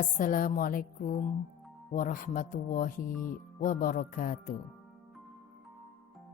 Assalamualaikum warahmatullahi wabarakatuh.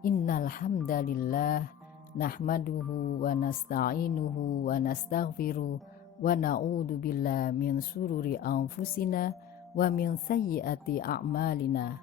Innal hamdalillah nahmaduhu wa nasta'inuhu wa nastaghfiruh wa na'udzu billahi min sururi anfusina wa min sayyiati a'malina.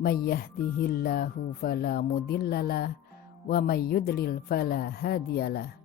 May yahdihillahu fala mudhillalah wa may yudlil fala hadiyalah.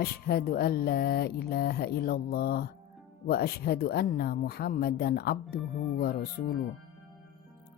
Asyhadu an la ilaha illallah wa asyhadu anna Muhammadan abduhu wa rasuluh.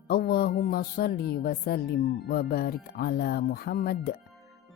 Allahumma salli wa sallim wa barik ala Muhammad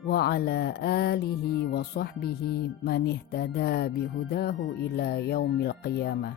wa ala alihi wa sahbihi man ihtada bihudahu ila yaumil qiyamah.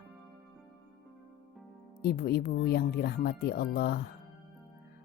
Ibu-ibu yang dirahmati Allah,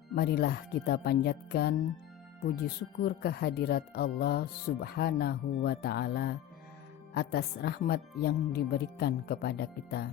marilah kita panjatkan puji syukur kehadirat Allah Subhanahu wa ta'ala atas rahmat yang diberikan kepada kita,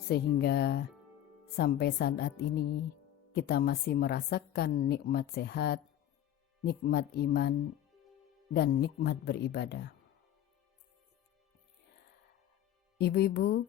sehingga sampai saat ini kita masih merasakan nikmat sehat, nikmat iman, dan nikmat beribadah. Ibu-ibu,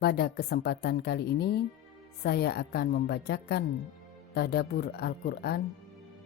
pada kesempatan kali ini saya akan membacakan tadabbur Al-Quran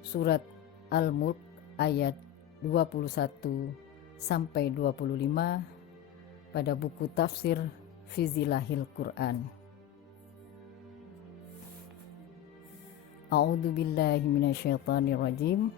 surat Al-Mulk ayat 21 sampai 25 pada buku tafsir Fizilahil Quran. A'udzu billahi minasyaitonir rajim.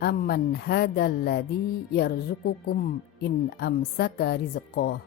Amman hadzal ladzi yarzuqukum in amsaka rizqah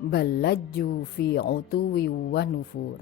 bal lajju fi utuwi wa nufur.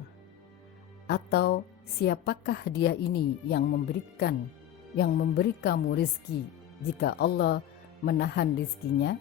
Atau siapakah dia ini yang memberi kamu rezeki jika Allah menahan rizkinya?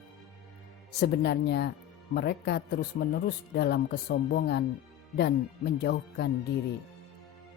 Sebenarnya mereka terus-menerus dalam kesombongan dan menjauhkan diri.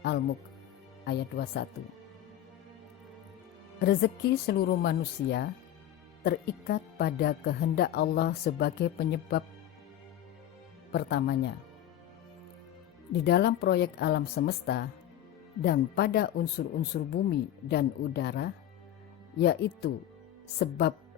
Al-Mulk ayat 21. Rezeki seluruh manusia terikat pada kehendak Allah sebagai penyebab pertamanya. Di dalam proyek alam semesta dan pada unsur-unsur bumi dan udara, yaitu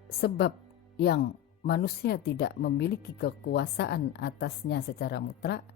sebab yang manusia tidak memiliki kekuasaan atasnya secara mutlak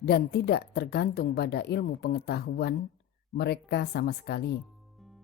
dan tidak tergantung pada ilmu pengetahuan mereka sama sekali.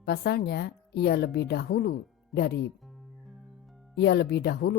Pasalnya, ia lebih dahulu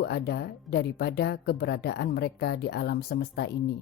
ada daripada keberadaan mereka di alam semesta ini.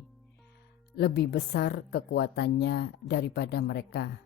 Lebih besar kekuatannya daripada mereka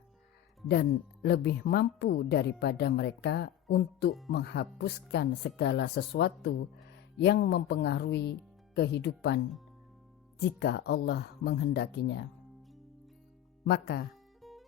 dan lebih mampu daripada mereka untuk menghapuskan segala sesuatu yang mempengaruhi kehidupan jika Allah menghendakinya. Maka,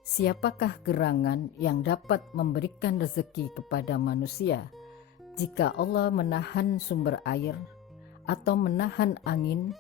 siapakah gerangan yang dapat memberikan rezeki kepada manusia jika Allah menahan sumber air atau menahan angin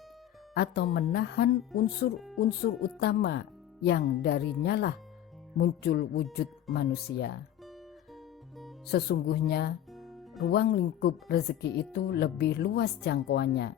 atau menahan unsur-unsur utama yang darinya lah muncul wujud manusia? Sesungguhnya ruang lingkup rezeki itu lebih luas jangkauannya,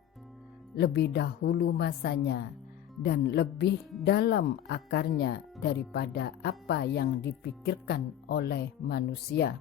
lebih dahulu masanya, dan lebih dalam akarnya daripada apa yang dipikirkan oleh manusia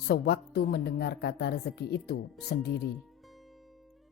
sewaktu mendengar kata rezeki itu sendiri.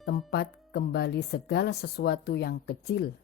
Tempat kembali segala sesuatu yang kecil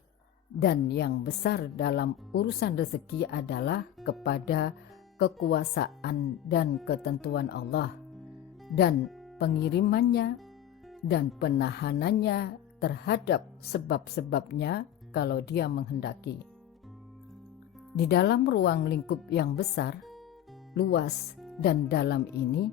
dan yang besar dalam urusan rezeki adalah kepada kekuasaan dan ketentuan Allah, dan pengirimannya dan penahanannya terhadap sebab-sebabnya kalau dia menghendaki. Di dalam ruang lingkup yang besar, luas, dan dalam ini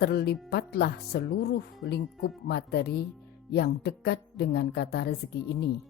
terlipatlah seluruh lingkup materi yang dekat dengan kata rezeki ini,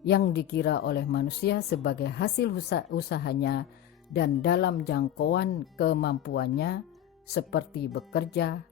yang dikira oleh manusia sebagai hasil usahanya dan dalam jangkauan kemampuannya, seperti bekerja,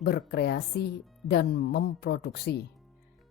berkreasi, dan memproduksi.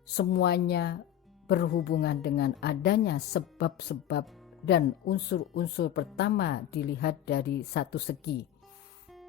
Semuanya berhubungan dengan adanya sebab-sebab, dan unsur-unsur pertama dilihat dari satu segi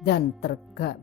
dan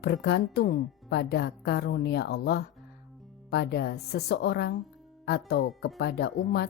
bergantung pada karunia Allah pada seseorang atau kepada umat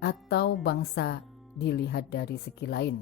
atau bangsa dilihat dari segi lain.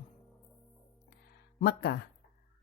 Maka,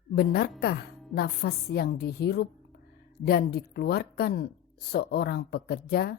benarkah nafas yang dihirup dan dikeluarkan seorang pekerja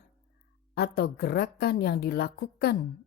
atau gerakan yang dilakukan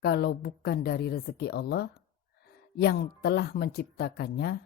kalau bukan dari rezeki Allah yang telah menciptakannya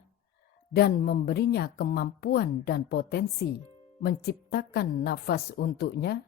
dan memberinya kemampuan dan potensi menciptakan nafas untuknya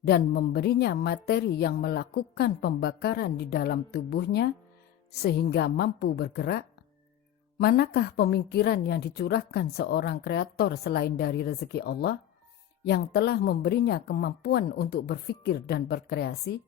dan memberinya materi yang melakukan pembakaran di dalam tubuhnya sehingga mampu bergerak? Manakah pemikiran yang dicurahkan seorang kreator selain dari rezeki Allah yang telah memberinya kemampuan untuk berpikir dan berkreasi?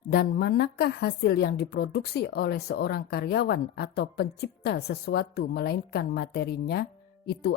Dan manakah hasil yang diproduksi oleh seorang karyawan atau pencipta sesuatu melainkan materinya itu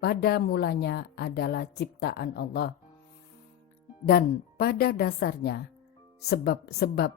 pada mulanya adalah ciptaan Allah. Dan pada dasarnya sebab-sebab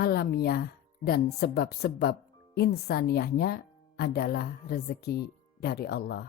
alamiah dan sebab-sebab insaniahnya adalah rezeki dari Allah.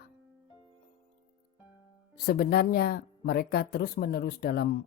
Sebenarnya mereka terus-menerus dalam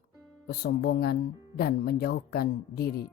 kesombongan dan menjauhkan diri.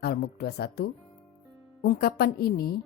Al-Mulk 21. Ungkapan ini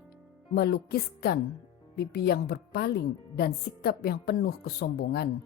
melukiskan pipi yang berpaling dan sikap yang penuh kesombongan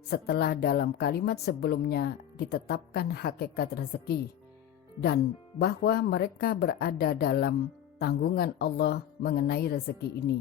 setelah dalam kalimat sebelumnya ditetapkan hakikat rezeki dan bahwa mereka berada dalam tanggungan Allah mengenai rezeki ini.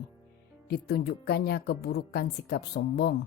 Ditunjukkannya keburukan sikap sombong,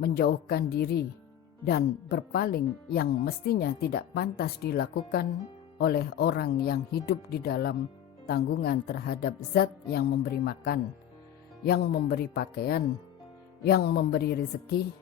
menjauhkan diri, dan berpaling yang mestinya tidak pantas dilakukan oleh orang yang hidup di dalam tanggungan terhadap zat yang memberi makan, yang memberi pakaian, yang memberi rezeki,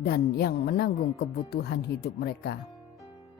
dan yang menanggung kebutuhan hidup mereka.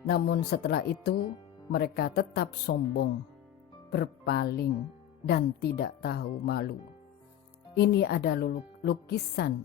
Namun setelah itu mereka tetap sombong, berpaling, dan tidak tahu malu. Ini adalah lukisan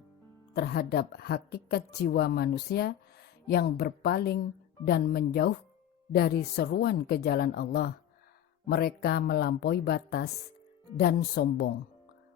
terhadap hakikat jiwa manusia yang berpaling dan menjauh dari seruan ke jalan Allah. Mereka melampaui batas dan sombong,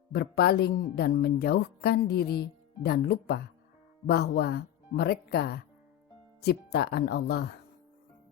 berpaling dan menjauhkan diri dan lupa bahwa mereka ciptaan Allah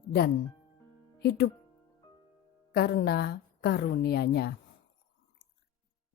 dan hidup karena karunia-Nya.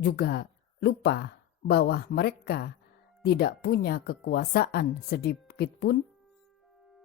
Juga lupa bahwa mereka tidak punya kekuasaan sedikit pun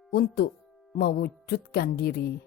untuk mewujudkan diri,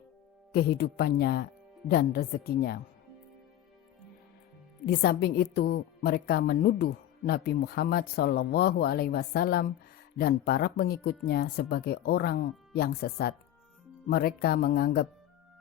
kehidupannya, dan rezekinya. Di samping itu, mereka menuduh Nabi Muhammad SAW dan para pengikutnya sebagai orang yang sesat. Mereka menganggap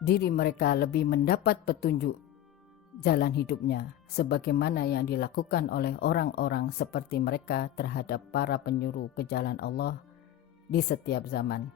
diri mereka lebih mendapat petunjuk jalan hidupnya, sebagaimana yang dilakukan oleh orang-orang seperti mereka terhadap para penyuruh ke jalan Allah di setiap zaman.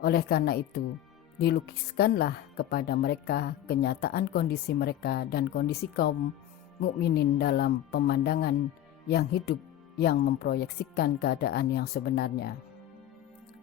Oleh karena itu, dilukiskanlah kepada mereka kenyataan kondisi mereka dan kondisi kaum mukminin dalam pemandangan yang hidup yang memproyeksikan keadaan yang sebenarnya.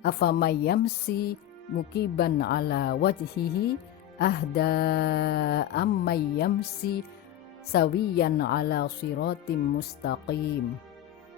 Afamay yamsi mukiban ala wajhihi ahda ammay yamsi sawiyan ala siratim mustaqim.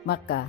Maka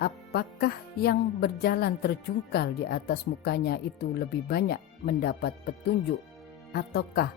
apakah yang berjalan terjungkal di atas mukanya itu lebih banyak mendapat petunjuk, ataukah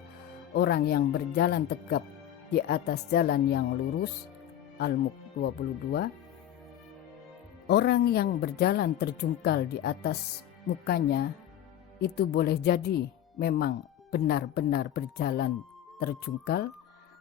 orang yang berjalan tegap di atas jalan yang lurus? Al-Mulk 22. Orang yang berjalan terjungkal di atas mukanya itu boleh jadi memang benar-benar berjalan terjungkal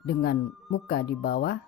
dengan muka di bawah,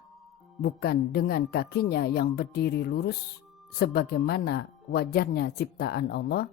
bukan dengan kakinya yang berdiri lurus sebagaimana wajarnya ciptaan Allah,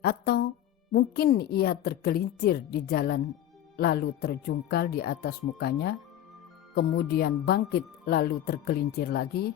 atau mungkin ia tergelincir di jalan lalu terjungkal di atas mukanya, kemudian bangkit lalu tergelincir lagi.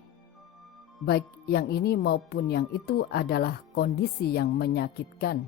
Baik yang ini maupun yang itu adalah kondisi yang menyakitkan,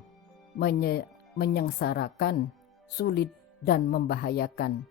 menyengsarakan, sulit dan membahayakan,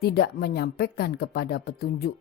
tidak menyampaikan kepada petunjuk,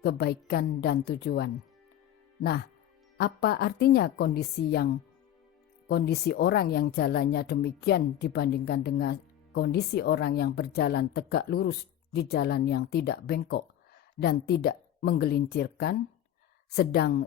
kebaikan dan tujuan. Nah, apa artinya kondisi orang yang jalannya demikian dibandingkan dengan kondisi orang yang berjalan tegak lurus di jalan yang tidak bengkok dan tidak menggelincirkan, sedang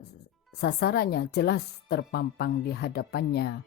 sasarannya jelas terpampang di hadapannya?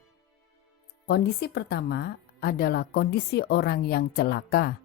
Kondisi pertama adalah kondisi orang yang celaka,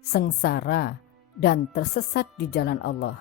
sengsara, dan tersesat di jalan Allah,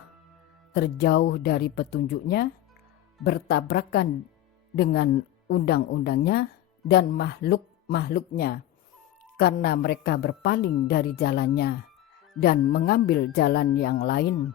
terjauh dari petunjuknya, bertabrakan dengan undang-undangnya, dan makhluk-makhluknya, karena mereka berpaling dari jalannya dan mengambil jalan yang lain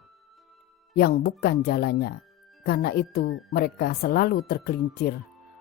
yang bukan jalannya. Karena itu mereka selalu tergelincir,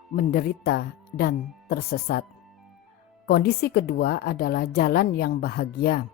menderita, dan tersesat. Kondisi kedua adalah jalan yang bahagia,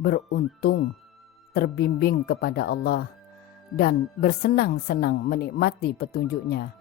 beruntung, terbimbing kepada Allah, dan bersenang-senang menikmati petunjuknya.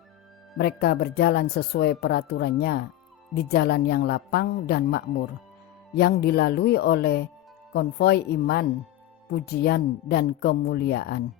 Mereka berjalan sesuai peraturannya di jalan yang lapang dan makmur, yang dilalui oleh konvoi iman, pujian, dan kemuliaan.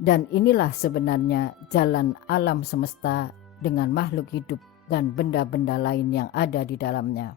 Dan inilah sebenarnya jalan alam semesta dengan makhluk hidup dan benda-benda lain yang ada di dalamnya.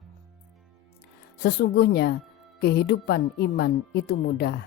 Sesungguhnya kehidupan iman itu mudah,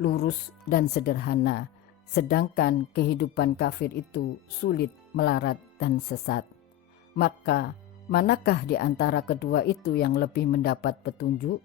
lurus, dan sederhana, sedangkan kehidupan kafir itu sulit, melarat, dan sesat. Maka manakah di antara kedua itu yang lebih mendapat petunjuk?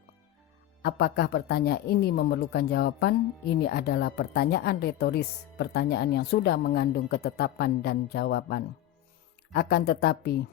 Apakah pertanyaan ini memerlukan jawaban? Ini adalah pertanyaan retoris, pertanyaan yang sudah mengandung ketetapan dan jawaban. Akan tetapi,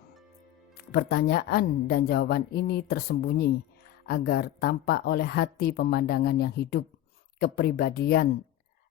pertanyaan dan jawaban ini tersembunyi agar tampak oleh hati pemandangan yang hidup, kepribadian,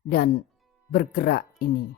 dan bergerak ini.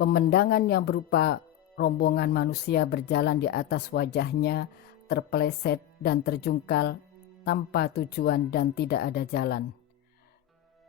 Pemandangan yang berupa rombongan manusia berjalan di atas wajahnya, terpeleset dan terjungkal, tanpa tujuan dan tidak ada jalan.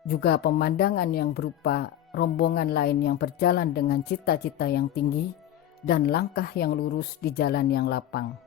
Juga pemandangan yang berupa rombongan lain yang berjalan dengan cita-cita yang tinggi dan langkah yang lurus di jalan yang lapang,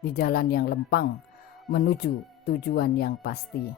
di jalan yang lempang menuju tujuan yang pasti.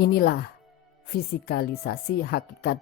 Inilah fisikalisasi hakikat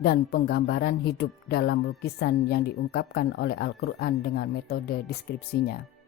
dan penggambaran hidup dalam lukisan yang diungkapkan oleh Al-Quran dengan metode deskripsinya.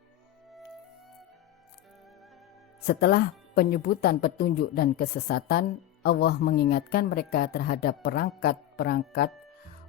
Setelah penyebutan petunjuk dan kesesatan, Allah mengingatkan mereka terhadap perangkat-perangkat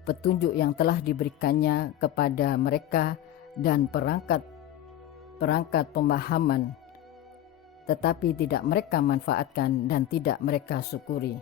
petunjuk yang telah diberikannya kepada mereka dan perangkat-perangkat pemahaman, tetapi tidak mereka manfaatkan dan tidak mereka syukuri.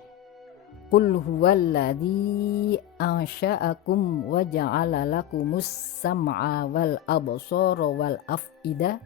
Qul huwallazi ansha'akum wa ja'ala lakumus sam'a wal absara wal af'ida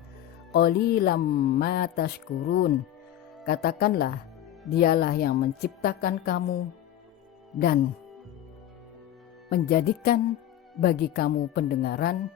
qalilam ma tashkurun. Katakanlah, dialah yang menciptakan kamu dan menjadikan bagi kamu pendengaran,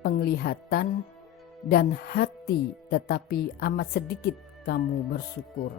penglihatan, dan hati, tetapi amat sedikit kamu bersyukur.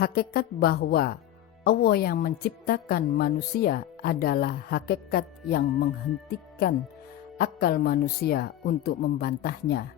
Hakikat bahwa Allah yang menciptakan manusia adalah hakikat yang menghentikan akal manusia untuk membantahnya,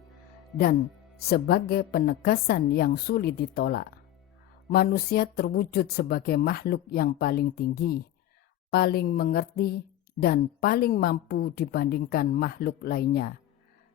dan sebagai penegasan yang sulit ditolak. Manusia terwujud sebagai makhluk yang paling tinggi, paling mengerti, dan paling mampu dibandingkan makhluk lainnya.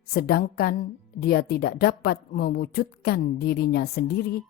Sedangkan dia tidak dapat mewujudkan dirinya sendiri,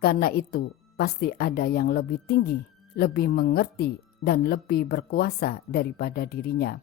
karena itu pasti ada yang lebih tinggi, lebih mengerti, dan lebih berkuasa daripada dirinya,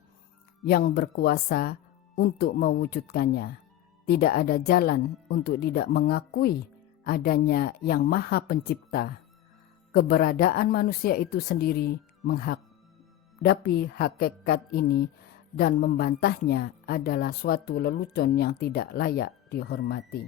yang berkuasa untuk mewujudkannya. Tidak ada jalan untuk tidak mengakui adanya yang Maha Pencipta. Keberadaan manusia itu sendiri menghadapi hakikat ini dan membantahnya adalah suatu lelucon yang tidak layak dihormati.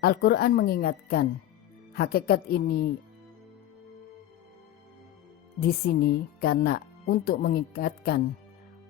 Al-Quran mengingatkan hakikat ini di sini karena untuk mengingatkan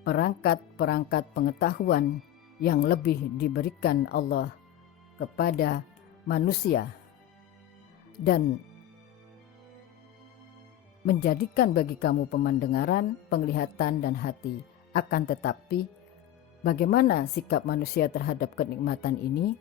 perangkat-perangkat pengetahuan yang lebih diberikan Allah kepada manusia dan menjadikan bagi kamu pemandengaran, penglihatan, dan hati. Akan tetapi, bagaimana sikap manusia terhadap kenikmatan ini?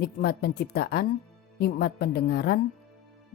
Nikmat penciptaan, nikmat pendengaran,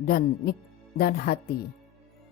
dan hati.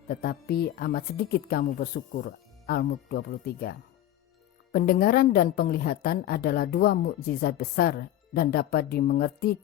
Tetapi amat sedikit kamu bersyukur. Al-Mulk 23. Pendengaran dan penglihatan adalah dua mukjizat besar dan dapat dimengerti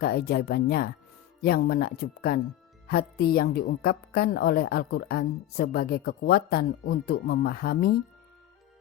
keajaibannya yang menakjubkan. Hati yang diungkapkan oleh Al-Quran sebagai kekuatan untuk memahami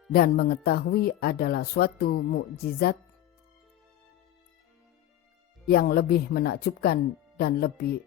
dan mengetahui adalah suatu mukjizat yang lebih menakjubkan dan lebih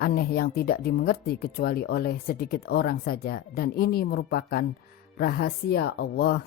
aneh yang tidak dimengerti kecuali oleh sedikit orang saja, dan ini merupakan rahasia Allah.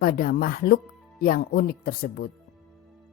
pada makhluk yang unik tersebut.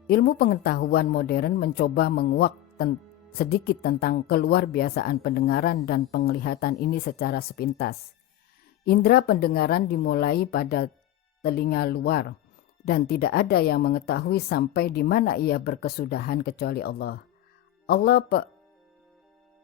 Ilmu pengetahuan modern mencoba menguak sedikit tentang keluar biasaan pendengaran dan penglihatan ini secara sepintas. Indera pendengaran dimulai pada telinga luar dan tidak ada yang mengetahui sampai di mana ia berkesudahan kecuali Allah.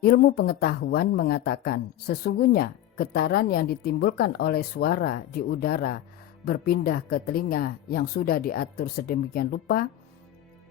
Ilmu pengetahuan mengatakan sesungguhnya getaran yang ditimbulkan oleh suara di udara berpindah ke telinga yang sudah diatur sedemikian rupa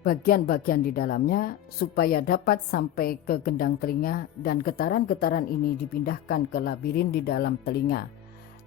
bagian-bagian di dalamnya supaya dapat sampai ke gendang telinga, dan getaran-getaran ini dipindahkan ke labirin di dalam telinga.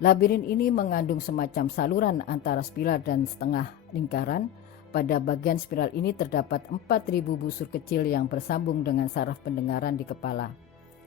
Labirin ini mengandung semacam saluran antara spiral dan setengah lingkaran. Pada bagian spiral ini terdapat 4.000 busur kecil yang bersambung dengan saraf pendengaran di kepala.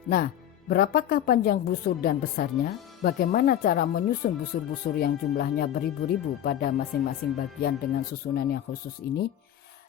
Nah, berapakah panjang busur dan besarnya? Bagaimana cara menyusun busur-busur yang jumlahnya beribu-ribu pada masing-masing bagian dengan susunan yang khusus ini?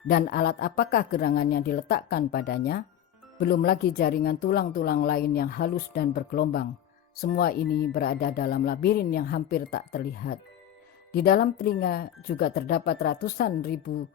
Dan alat apakah gerangan yang diletakkan padanya? Belum lagi jaringan tulang-tulang lain yang halus dan bergelombang. Semua ini berada dalam labirin yang hampir tak terlihat. Di dalam telinga juga terdapat ratusan ribu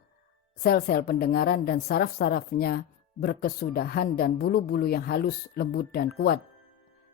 sel-sel pendengaran dan saraf-sarafnya berkesudahan dan bulu-bulu yang halus, lembut dan kuat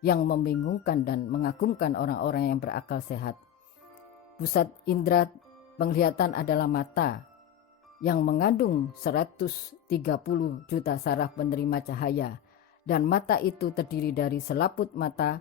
yang membingungkan dan mengagumkan orang-orang yang berakal sehat. Pusat indera penglihatan adalah mata yang mengandung 130 juta saraf penerima cahaya, dan mata itu terdiri dari selaput mata,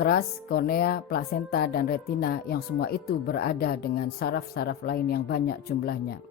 keras, kornea, plasenta, dan retina yang semua itu berada dengan saraf-saraf lain yang banyak jumlahnya.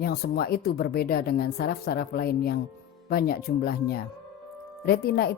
Yang semua itu berbeda dengan saraf-saraf lain yang banyak jumlahnya. Retina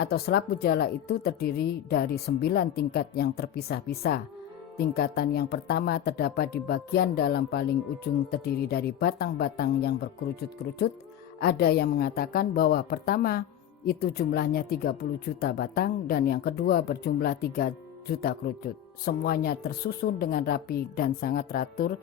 atau selaput jala itu terdiri dari 9 tingkat yang terpisah-pisah. Tingkatan yang pertama terdapat di bagian dalam paling ujung, terdiri dari batang-batang yang berkerucut-kerucut. Ada yang mengatakan bahwa pertama itu jumlahnya 30 juta batang dan yang kedua berjumlah 3 juta kerucut. Semuanya tersusun dengan rapi dan sangat teratur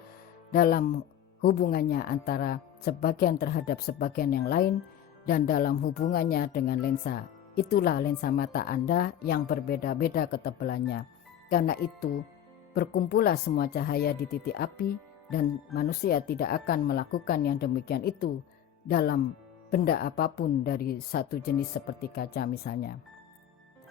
dalam hubungannya antara sebagian terhadap sebagian yang lain dan dalam hubungannya dengan lensa. Itulah lensa mata Anda yang berbeda-beda ketebalannya. Karena itu berkumpullah semua cahaya di titik api, dan manusia tidak akan melakukan yang demikian itu dalam benda apapun dari satu jenis seperti kaca misalnya.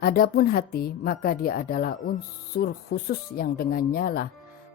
Adapun hati, maka dia adalah unsur khusus yang dengannya lah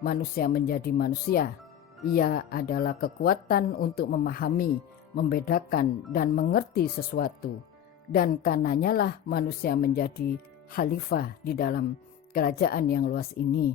manusia menjadi manusia. Ia adalah kekuatan untuk memahami, membedakan, dan mengerti sesuatu. Dan karenanya lah manusia menjadi khalifah di dalam kerajaan yang luas ini.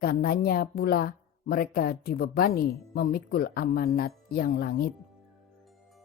Karenanya pula mereka dibebani memikul amanat yang langit,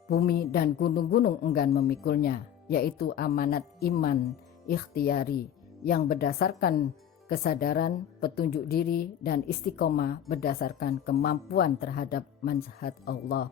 bumi, dan gunung-gunung enggan memikulnya, yaitu amanat iman ikhtiari yang berdasarkan kesadaran, petunjuk diri, dan istiqomah berdasarkan kemampuan terhadap manhaj Allah.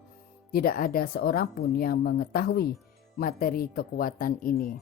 Tidak ada seorang pun yang mengetahui materi kekuatan ini.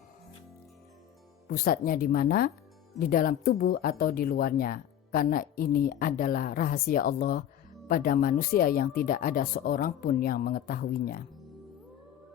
Pusatnya di mana? Di dalam tubuh atau di luarnya, karena ini adalah rahasia Allah pada manusia yang tidak ada seorang pun yang mengetahuinya.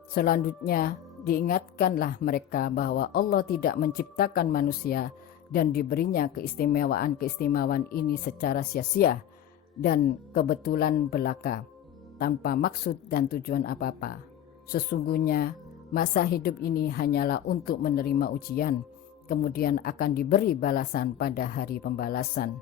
Selanjutnya diingatkanlah mereka bahwa Allah tidak menciptakan manusia dan diberinya keistimewaan ini secara sia-sia dan kebetulan belaka, tanpa maksud dan tujuan apa-apa. Sesungguhnya masa hidup ini hanyalah untuk menerima ujian, kemudian akan diberi balasan pada hari pembalasan.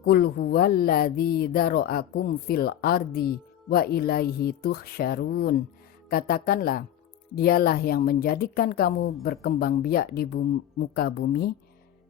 Qul huwallazi dzara'akum fil ardi wa ilaihi tuhsyarun. Katakanlah, dialah yang menjadikan kamu berkembang biak di muka bumi,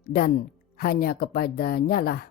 dan hanya kepadanya lah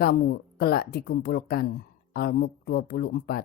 kamu kelak dikumpulkan. Al-Mulk 24.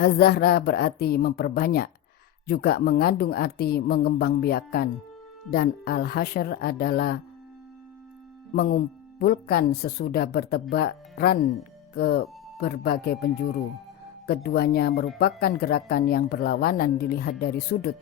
Az-Zahra berarti memperbanyak, juga mengandung arti mengembangbiakkan, dan Al-Hasyr adalah mengumpulkan sesudah bertebaran ke berbagai penjuru. Keduanya merupakan gerakan yang berlawanan dilihat dari sudut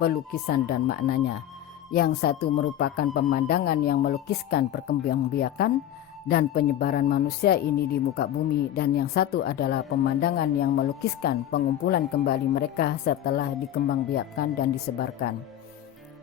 pelukisan dan maknanya. Yang satu merupakan pemandangan yang melukiskan perkembangbiakan dan penyebaran manusia ini di muka bumi, dan yang satu adalah pemandangan yang melukiskan pengumpulan kembali mereka setelah dikembangbiakkan dan disebarkan.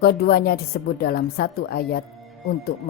Keduanya disebut dalam satu ayat untuk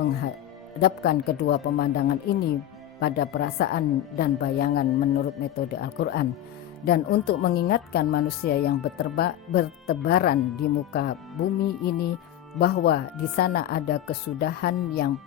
menghadapkan kedua pemandangan ini pada perasaan dan bayangan menurut metode Al-Quran, dan untuk mengingatkan manusia yang bertebaran di muka bumi ini bahwa di sana ada kesudahan yang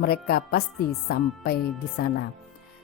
mereka pasti sampai di sana,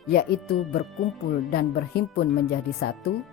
yaitu berkumpul dan berhimpun menjadi satu.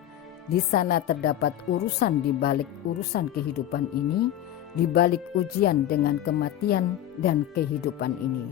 Di sana terdapat urusan di balik urusan kehidupan ini, di balik ujian dengan kematian dan kehidupan ini.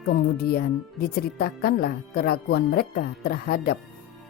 Kemudian diceritakanlah keraguan mereka terhadap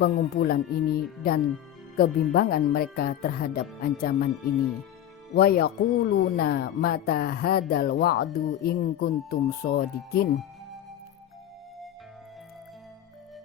pengumpulan ini dan kebimbangan mereka terhadap ancaman ini. Wa yaquluna mata hadal wa'du in kuntum shodikin.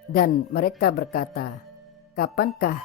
Dan mereka berkata, kapankah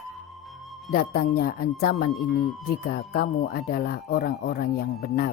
datangnya ancaman ini jika kamu adalah orang-orang yang benar?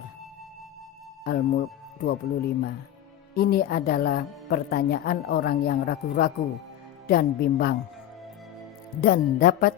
Al-Mulk 25. Ini adalah pertanyaan orang yang ragu-ragu dan bimbang, dan dapat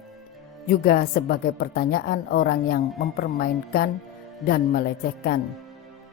juga sebagai pertanyaan orang yang mempermainkan dan melecehkan,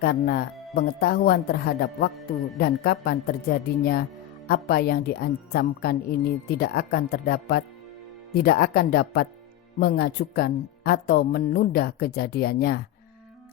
karena pengetahuan terhadap waktu dan kapan terjadinya apa yang diancamkan ini tidak akan dapat mengajukan atau menunda kejadiannya,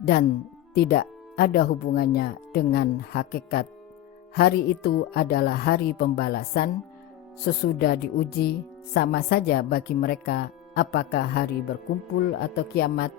dan tidak ada hubungannya dengan hakikat. Hari itu adalah hari pembalasan. Sesudah diuji, sama saja bagi mereka apakah hari berkumpul atau kiamat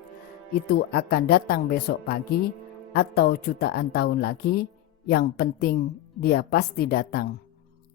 itu akan datang besok pagi atau jutaan tahun lagi. Yang penting dia pasti datang.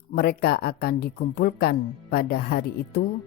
Mereka akan dikumpulkan pada hari itu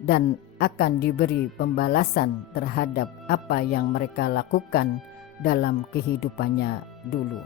dan akan diberi pembalasan terhadap apa yang mereka lakukan dalam kehidupannya dulu.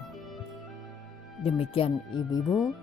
Demikian ibu-ibu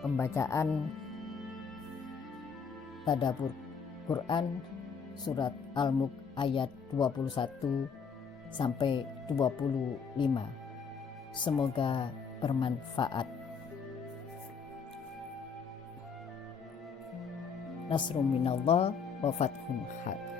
pembacaan Tadabbur Quran surat Al-Mulk ayat 21 sampai 25. Semoga bermanfaat. Nasrum minallah wa fathun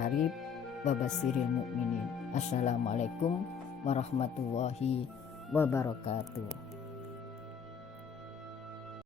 qarib wa basyiril mu'minin. Assalamualaikum warahmatullahi wabarakatuh.